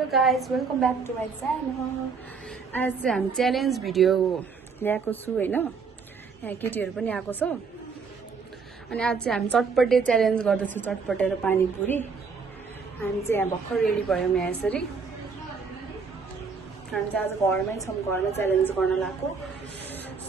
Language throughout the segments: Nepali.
Hello guys welcome back to my channel. आज चाहिँ हामी च्यालेन्ज भिडियो ल्याएको छु होइन, यहाँ केटीहरू पनि आएको छ। अनि आज चाहिँ हामी चटपटे च्यालेन्ज गर्दैछौँ, चटपटे र पानीपुरी। हामी चाहिँ यहाँ भर्खर रेडी भयौँ यहाँ यसरी। हामी चाहिँ आज घरमै छौँ, घरमै च्यालेन्ज गर्न लाग्यो।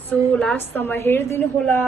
सो लास्टसम्म हेरिदिनु होला।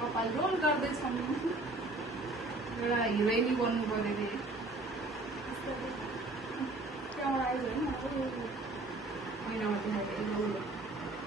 कपाल रोल गर्दैछौँ, एउटा हिरोइनी बन्नु पर्यो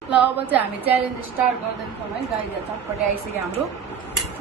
ल। अब चाहिँ हामी च्यालेन्ज स्टार्ट गर्दैछौँ है गाइज। चटपटे आइसक्यो हाम्रो,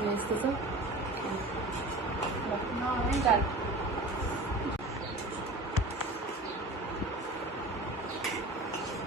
यस्तो छ।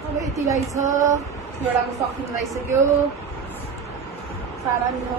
अब यति गाई छ, एउटाको सकिन आइसक्यो, सारा नि छ।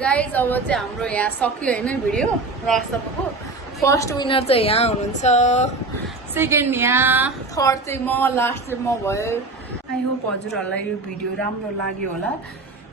गाइज अब चाहिँ हाम्रो यहाँ सक्यो होइन भिडियो लास्टसम्मको। फर्स्ट विनर चाहिँ यहाँ हुनुहुन्छ, सेकेन्ड यहाँ, थर्ड चाहिँ म, लास्ट चाहिँ म भयो। आई होप हजुरहरूलाई यो भिडियो राम्रो लाग्यो होला।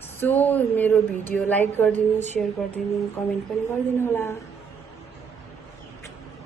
सो मेरो भिडियो लाइक गरिदिनु, सेयर गरिदिनु, कमेन्ट पनि गरिदिनु होला।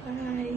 बाई।